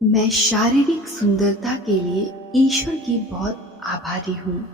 मैं शारीरिक सुंदरता के लिए ईश्वर की बहुत आभारी हूँ।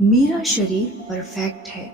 मेरा शरीर परफेक्ट है।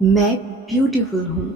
मैं ब्यूटीफुल हूँ।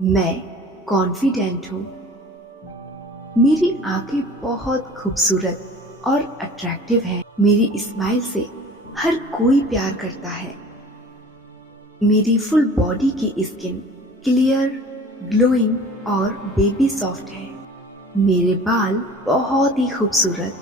मैं कॉन्फिडेंट हूँ। मेरी आंखें बहुत खूबसूरत और अट्रैक्टिव हैं। मेरी स्माइल से हर कोई प्यार करता है। मेरी फुल बॉडी की स्किन क्लियर, ग्लोइंग और बेबी सॉफ्ट है। मेरे बाल बहुत ही खूबसूरत,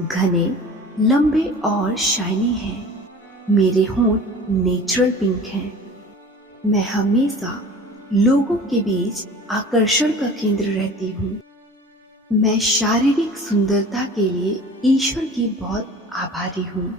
घने, लंबे और शाइनी हैं। मेरे होंठ नेचुरल पिंक हैं। मैं हमेशा लोगों के बीच आकर्षण का केंद्र रहती हूँ। मैं शारीरिक सुंदरता के लिए ईश्वर की बहुत आभारी हूँ।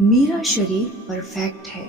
मेरा शरीर परफेक्ट है।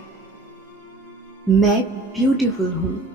मैं ब्यूटीफुल हूँ।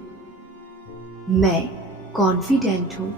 मैं कॉन्फिडेंट हूँ।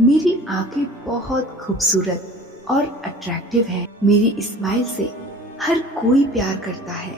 मेरी आंखें बहुत खूबसूरत और अट्रैक्टिव हैं। मेरी स्माइल से हर कोई प्यार करता है।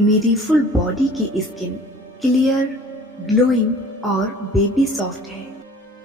मेरी फुल बॉडी की स्किन क्लियर, ग्लोइंग और बेबी सॉफ्ट है।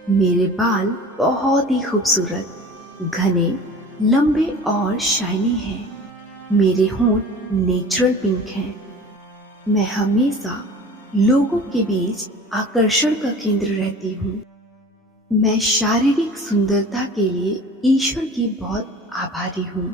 मेरे बाल बहुत ही खूबसूरत, घने, लंबे और शाइनी हैं। मेरे होंठ नेचुरल पिंक हैं। मैं हमेशा लोगों के बीच आकर्षण का केंद्र रहती हूँ। मैं शारीरिक सुंदरता के लिए ईश्वर की बहुत आभारी हूँ।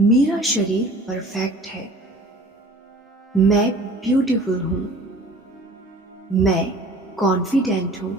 मेरा शरीर परफेक्ट है। मैं ब्यूटीफुल हूँ। मैं कॉन्फिडेंट हूँ।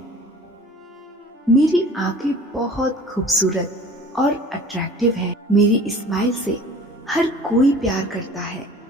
मेरी आंखें बहुत खूबसूरत और अट्रैक्टिव हैं। मेरी स्माइल से हर कोई प्यार करता है।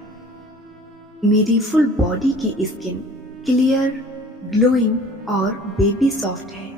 मेरी फुल बॉडी की स्किन क्लियर, ग्लोइंग और बेबी सॉफ्ट है।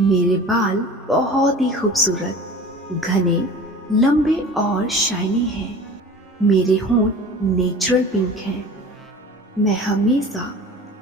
मेरे बाल बहुत ही खूबसूरत, घने, लंबे और शाइनी हैं। मेरे होंठ नेचुरल पिंक हैं। मैं हमेशा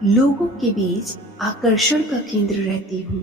लोगों के बीच आकर्षण का केंद्र रहती हूँ।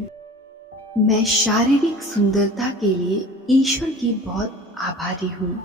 मैं शारीरिक सुंदरता के लिए ईश्वर की बहुत आभारी हूँ।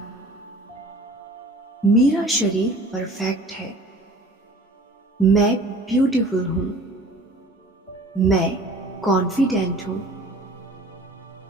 मेरा शरीर परफेक्ट है। मैं ब्यूटीफुल हूँ। मैं कॉन्फिडेंट हूँ।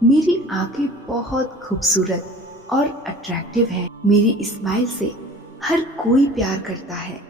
मेरी आंखें बहुत खूबसूरत और अट्रैक्टिव हैं। मेरी स्माइल से हर कोई प्यार करता है।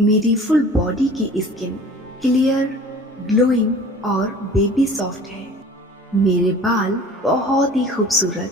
मेरी फुल बॉडी की स्किन क्लियर, ग्लोइंग और बेबी सॉफ्ट है। मेरे बाल बहुत ही खूबसूरत,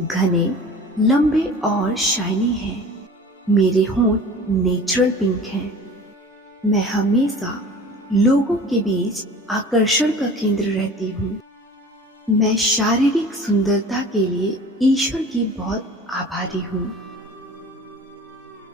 घने, लंबे और शाइनी हैं। मेरे होंठ नेचुरल पिंक हैं। मैं हमेशा लोगों के बीच आकर्षण का केंद्र रहती हूँ। मैं शारीरिक सुंदरता के लिए ईश्वर की बहुत आभारी हूँ।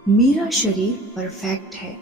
मेरा शरीर परफेक्ट है।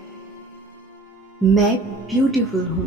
मैं ब्यूटीफुल हूँ।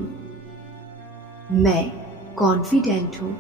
मैं कॉन्फिडेंट हूँ।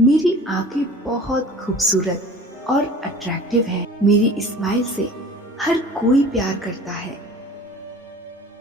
मेरी आंखें बहुत खूबसूरत और अट्रैक्टिव हैं। मेरी स्माइल से हर कोई प्यार करता है।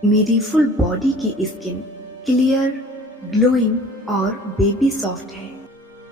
मेरी फुल बॉडी की स्किन क्लियर, ग्लोइंग और बेबी सॉफ्ट है।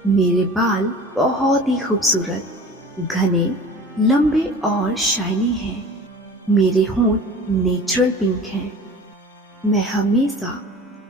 मेरे बाल बहुत ही खूबसूरत, घने, लंबे और शाइनी हैं। मेरे होंठ नेचुरल पिंक हैं। मैं हमेशा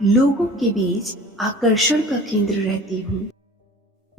लोगों के बीच आकर्षण का केंद्र रहती हूँ।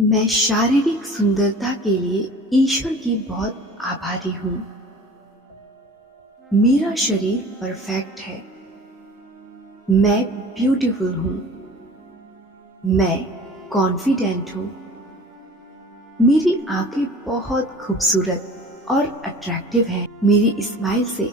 मैं शारीरिक सुंदरता के लिए ईश्वर की बहुत आभारी हूँ। मेरा शरीर परफेक्ट है। मैं ब्यूटीफुल हूँ। मैं कॉन्फिडेंट हूँ। मेरी आंखें बहुत खूबसूरत और अट्रैक्टिव हैं। मेरी स्माइल से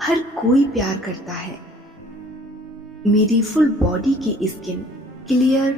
हर कोई प्यार करता है। मेरी फुल बॉडी की स्किन क्लियर,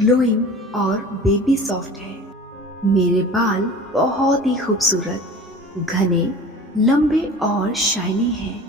ग्लोइंग और बेबी सॉफ्ट है। मेरे बाल बहुत ही खूबसूरत, घने, लंबे और शाइनी हैं।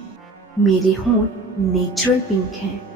मेरे होंठ नेचुरल पिंक हैं।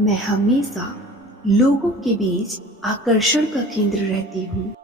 मैं हमेशा लोगों के बीच आकर्षण का केंद्र रहती हूँ।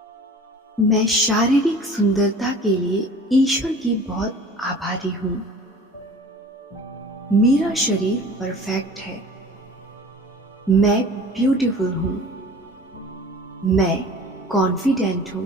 मैं शारीरिक सुंदरता के लिए ईश्वर की बहुत आभारी हूँ। मेरा शरीर परफेक्ट है। मैं ब्यूटीफुल हूँ। मैं कॉन्फिडेंट हूँ।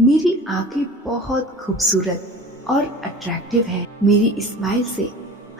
मेरी आंखें बहुत खूबसूरत और अट्रैक्टिव हैं। मेरी स्माइल से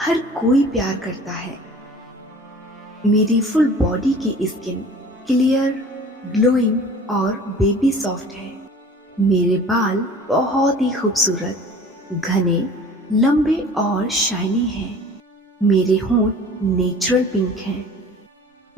हर कोई प्यार करता है। मेरी फुल बॉडी की स्किन क्लियर, ग्लोइंग और बेबी सॉफ्ट है। मेरे बाल बहुत ही खूबसूरत, घने, लंबे और शाइनी हैं। मेरे होंठ नेचुरल पिंक हैं।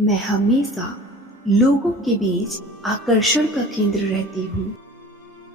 मैं हमेशा लोगों के बीच आकर्षण का केंद्र रहती हूँ।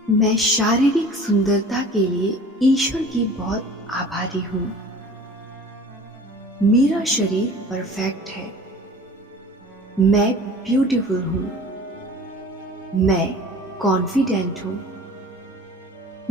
मैं शारीरिक सुंदरता के लिए ईश्वर की बहुत आभारी हूँ। मेरा शरीर परफेक्ट है। मैं ब्यूटीफुल हूँ। मैं कॉन्फिडेंट हूँ।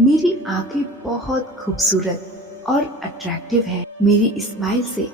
मेरी आंखें बहुत खूबसूरत और अट्रैक्टिव हैं। मेरी स्माइल से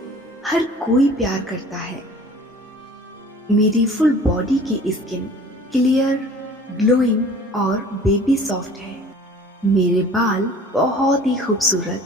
हर कोई प्यार करता है। मेरी फुल बॉडी की स्किन क्लियर, ग्लोइंग और बेबी सॉफ्ट है। मेरे बाल बहुत ही खूबसूरत,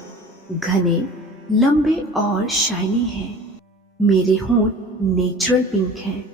घने, लंबे और शाइनी हैं। मेरे होंठ नेचुरल पिंक हैं।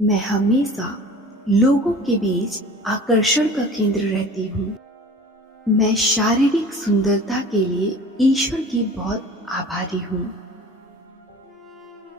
मैं हमेशा लोगों के बीच आकर्षण का केंद्र रहती हूँ। मैं शारीरिक सुंदरता के लिए ईश्वर की बहुत आभारी हूँ।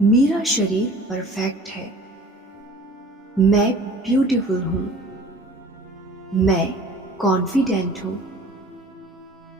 मेरा शरीर परफेक्ट है। मैं ब्यूटीफुल हूँ। मैं कॉन्फिडेंट हूँ।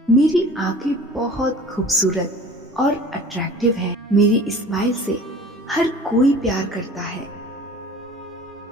मेरी आंखें बहुत खूबसूरत और अट्रैक्टिव हैं। मेरी स्माइल से हर कोई प्यार करता है।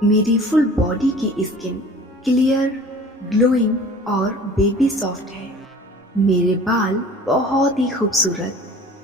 मेरी फुल बॉडी की स्किन क्लियर, ग्लोइंग और बेबी सॉफ्ट है। मेरे बाल बहुत ही खूबसूरत,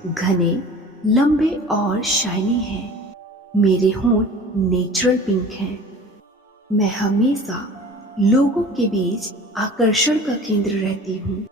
घने, लंबे और शाइनी हैं। मेरे होंठ नेचुरल पिंक हैं। मैं हमेशा लोगों के बीच आकर्षण का केंद्र रहती हूँ।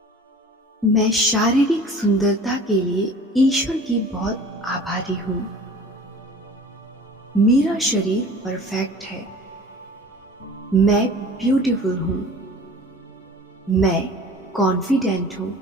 मैं शारीरिक सुंदरता के लिए ईश्वर की बहुत आभारी हूँ। मेरा शरीर परफेक्ट है। मैं ब्यूटीफुल हूँ। मैं कॉन्फिडेंट हूँ।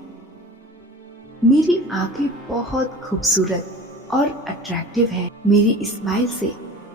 मेरी आंखें बहुत खूबसूरत और अट्रैक्टिव हैं। मेरी स्माइल से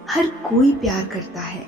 हर कोई प्यार करता है।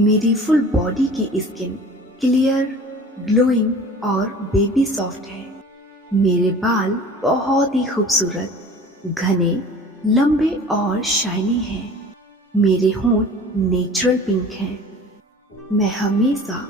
मेरी फुल बॉडी की स्किन क्लियर, ग्लोइंग और बेबी सॉफ्ट है। मेरे बाल बहुत ही खूबसूरत, घने, लंबे और शाइनी हैं। मेरे होंठ नेचुरल पिंक हैं। मैं हमेशा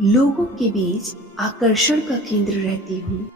लोगों के बीच आकर्षण का केंद्र रहती हूँ।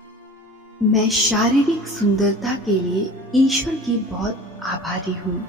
मैं शारीरिक सुंदरता के लिए ईश्वर की बहुत आभारी हूँ।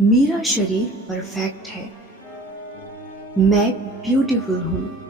मेरा शरीर परफेक्ट है। मैं ब्यूटीफुल हूँ।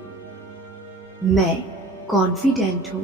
मैं कॉन्फिडेंट हूँ।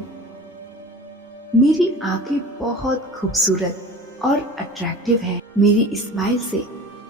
मेरी आंखें बहुत खूबसूरत और अट्रैक्टिव हैं। मेरी स्माइल से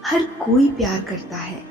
हर कोई प्यार करता है।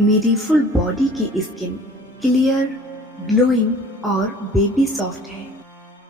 मेरी फुल बॉडी की स्किन क्लियर, ग्लोइंग और बेबी सॉफ्ट है।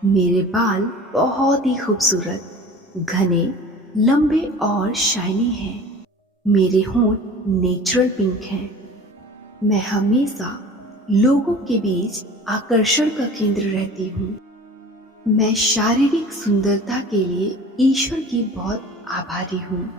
मेरे बाल बहुत ही खूबसूरत, घने, लंबे और शाइनी हैं। मेरे होंठ नेचुरल पिंक हैं। मैं हमेशा लोगों के बीच आकर्षण का केंद्र रहती हूँ। मैं शारीरिक सुंदरता के लिए ईश्वर की बहुत आभारी हूँ।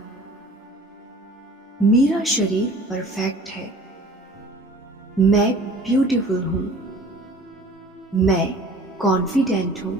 मेरा शरीर परफेक्ट है। मैं ब्यूटीफुल हूँ। मैं कॉन्फिडेंट हूँ।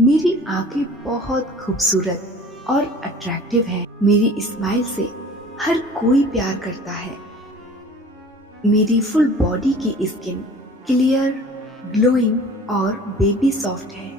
मेरी आंखें बहुत खूबसूरत और अट्रैक्टिव हैं। मेरी स्माइल से हर कोई प्यार करता है। मेरी फुल बॉडी की स्किन क्लियर, ग्लोइंग और बेबी सॉफ्ट है।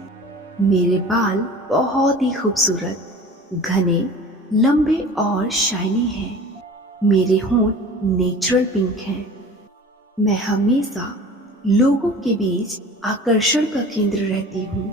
मेरे बाल बहुत ही खूबसूरत, घने, लंबे और शाइनी हैं। मेरे होंठ नेचुरल पिंक हैं। मैं हमेशा लोगों के बीच आकर्षण का केंद्र रहती हूँ।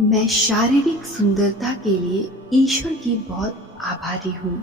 मैं शारीरिक सुंदरता के लिए ईश्वर की बहुत आभारी हूँ।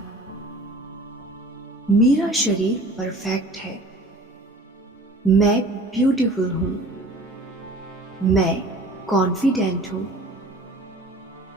मेरा शरीर परफेक्ट है। मैं ब्यूटीफुल हूँ। मैं कॉन्फिडेंट हूँ।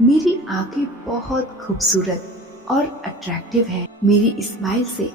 मेरी आंखें बहुत खूबसूरत और अट्रैक्टिव हैं। मेरी स्माइल से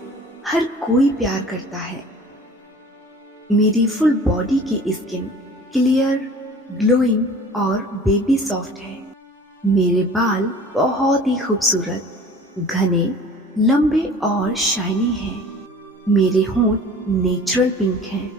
हर कोई प्यार करता है। मेरी फुल बॉडी की स्किन क्लियर, ग्लोइंग और बेबी सॉफ्ट है। मेरे बाल बहुत ही खूबसूरत, घने, लंबे और शाइनी हैं। मेरे होंठ नेचुरल पिंक हैं।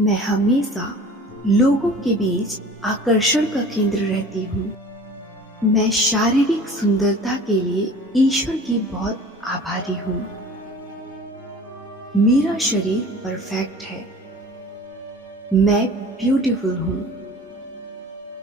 मैं हमेशा लोगों के बीच आकर्षण का केंद्र रहती हूँ। मैं शारीरिक सुंदरता के लिए ईश्वर की बहुत आभारी हूँ। मेरा शरीर परफेक्ट है। मैं ब्यूटीफुल हूँ।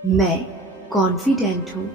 मैं कॉन्फिडेंट हूँ।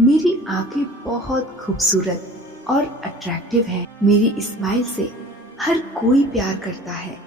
मेरी आंखें बहुत खूबसूरत और अट्रैक्टिव हैं। मेरी स्माइल से हर कोई प्यार करता है।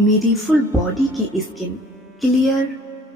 मेरी फुल बॉडी की स्किन क्लियर,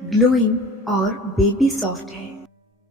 ग्लोइंग और बेबी सॉफ्ट है।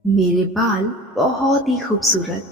मेरे बाल बहुत ही खूबसूरत,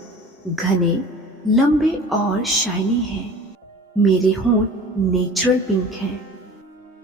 घने, लंबे और शाइनी हैं। मेरे होंठ नेचुरल पिंक हैं।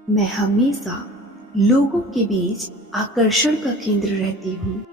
मैं हमेशा लोगों के बीच आकर्षण का केंद्र रहती हूँ।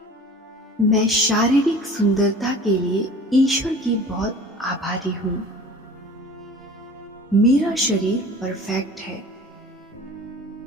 मैं शारीरिक सुंदरता के लिए ईश्वर की बहुत आभारी हूँ। मेरा शरीर परफेक्ट है।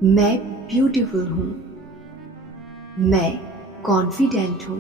मैं ब्यूटीफुल हूँ। मैं कॉन्फिडेंट हूँ।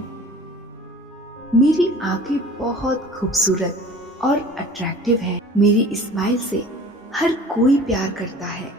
मेरी आंखें बहुत खूबसूरत और अट्रैक्टिव हैं। मेरी स्माइल से हर कोई प्यार करता है।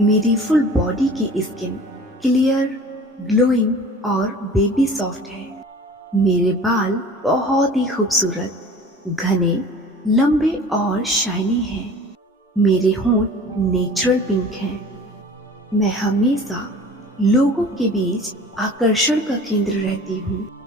मेरी फुल बॉडी की स्किन क्लियर, ग्लोइंग और बेबी सॉफ्ट है। मेरे बाल बहुत ही खूबसूरत, घने, लंबे और शाइनी हैं। मेरे होंठ नेचुरल पिंक हैं। मैं हमेशा लोगों के बीच आकर्षण का केंद्र रहती हूँ।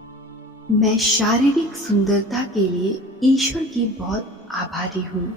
मैं शारीरिक सुंदरता के लिए ईश्वर की बहुत आभारी हूँ।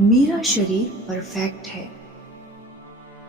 मेरा शरीर परफेक्ट है।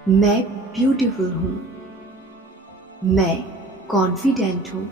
मैं ब्यूटीफुल हूँ। मैं कॉन्फिडेंट हूँ।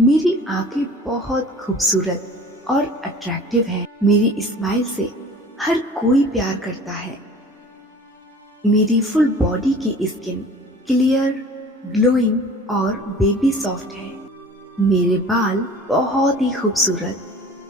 मेरी आंखें बहुत खूबसूरत और अट्रैक्टिव हैं। मेरी स्माइल से हर कोई प्यार करता है। मेरी फुल बॉडी की स्किन क्लियर, ग्लोइंग और बेबी सॉफ्ट है। मेरे बाल बहुत ही खूबसूरत,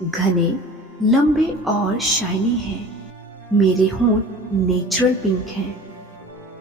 घने, लंबे और शाइनी हैं। मेरे होंठ नेचुरल पिंक हैं।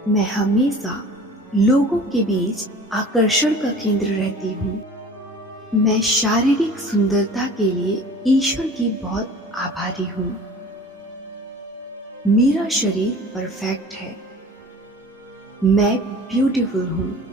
मैं हमेशा लोगों के बीच आकर्षण का केंद्र रहती हूँ। मैं शारीरिक सुंदरता के लिए ईश्वर की बहुत आभारी हूँ। मेरा शरीर परफेक्ट है। मैं ब्यूटीफुल हूँ।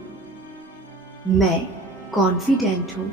मैं कॉन्फिडेंट हूँ।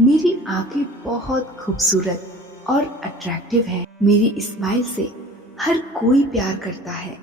मेरी आंखें बहुत खूबसूरत और अट्रैक्टिव हैं। मेरी स्माइल से हर कोई प्यार करता है।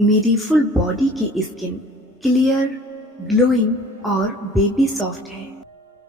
मेरी फुल बॉडी की स्किन क्लियर, ग्लोइंग और बेबी सॉफ्ट है।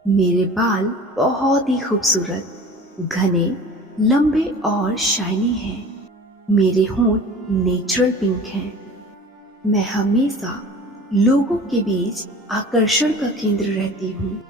मेरे बाल बहुत ही खूबसूरत, घने, लंबे और शाइनी हैं। मेरे होंठ नेचुरल पिंक हैं। मैं हमेशा लोगों के बीच आकर्षण का केंद्र रहती हूँ।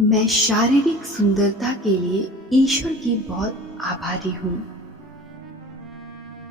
मैं शारीरिक सुंदरता के लिए ईश्वर की बहुत आभारी हूँ।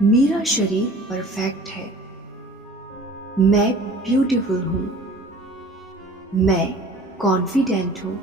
मेरा शरीर परफेक्ट है। मैं ब्यूटीफुल हूँ। मैं कॉन्फिडेंट हूँ।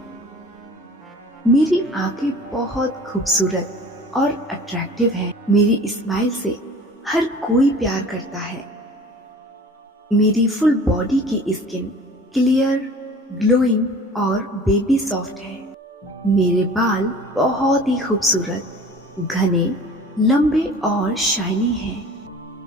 मेरी आंखें बहुत खूबसूरत और अट्रैक्टिव हैं। मेरी स्माइल से हर कोई प्यार करता है। मेरी फुल बॉडी की स्किन क्लियर, ग्लोइंग और बेबी सॉफ्ट है। मेरे बाल बहुत ही खूबसूरत, घने, लंबे और शाइनी हैं।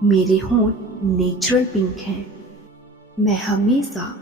मेरे होंठ नेचुरल पिंक हैं। मैं हमेशा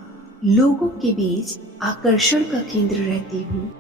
लोगों के बीच आकर्षण का केंद्र रहती हूँ।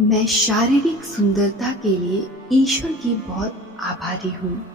मैं शारीरिक सुंदरता के लिए ईश्वर की बहुत आभारी हूँ।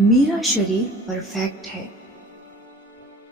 मेरा शरीर परफेक्ट है।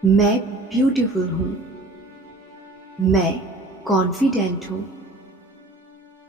मैं ब्यूटीफुल हूँ। मैं कॉन्फिडेंट हूँ।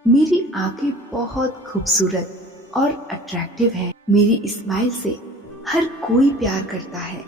मेरी आंखें बहुत खूबसूरत और अट्रैक्टिव हैं। मेरी स्माइल से हर कोई प्यार करता है।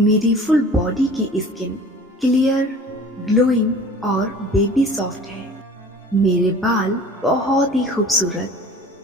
मेरी फुल बॉडी की स्किन क्लियर, ग्लोइंग और बेबी सॉफ्ट है। मेरे बाल बहुत ही खूबसूरत,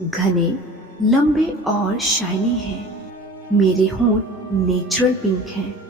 घने, लंबे और शाइनी हैं। मेरे होंठ नेचुरल पिंक हैं।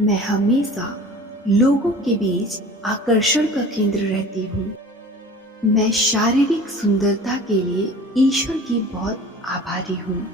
मैं हमेशा लोगों के बीच आकर्षण का केंद्र रहती हूँ। मैं शारीरिक सुंदरता के लिए ईश्वर की बहुत आभारी हूँ।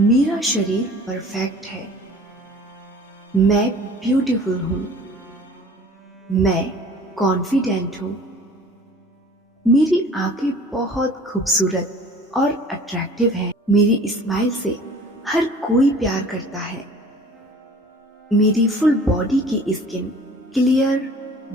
मेरा शरीर परफेक्ट है। मैं ब्यूटीफुल हूँ। मैं कॉन्फिडेंट हूँ। मेरी आंखें बहुत खूबसूरत और अट्रैक्टिव हैं। मेरी स्माइल से हर कोई प्यार करता है। मेरी फुल बॉडी की स्किन क्लियर,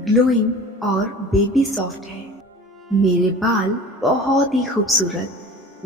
ग्लोइंग और बेबी सॉफ्ट है। मेरे बाल बहुत ही खूबसूरत,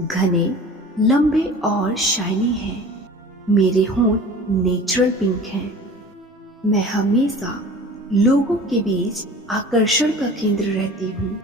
घने, लंबे और शाइनी हैं। मेरे होंठ नेचुरल पिंक हैं। मैं हमेशा लोगों के बीच आकर्षण का केंद्र रहती हूँ।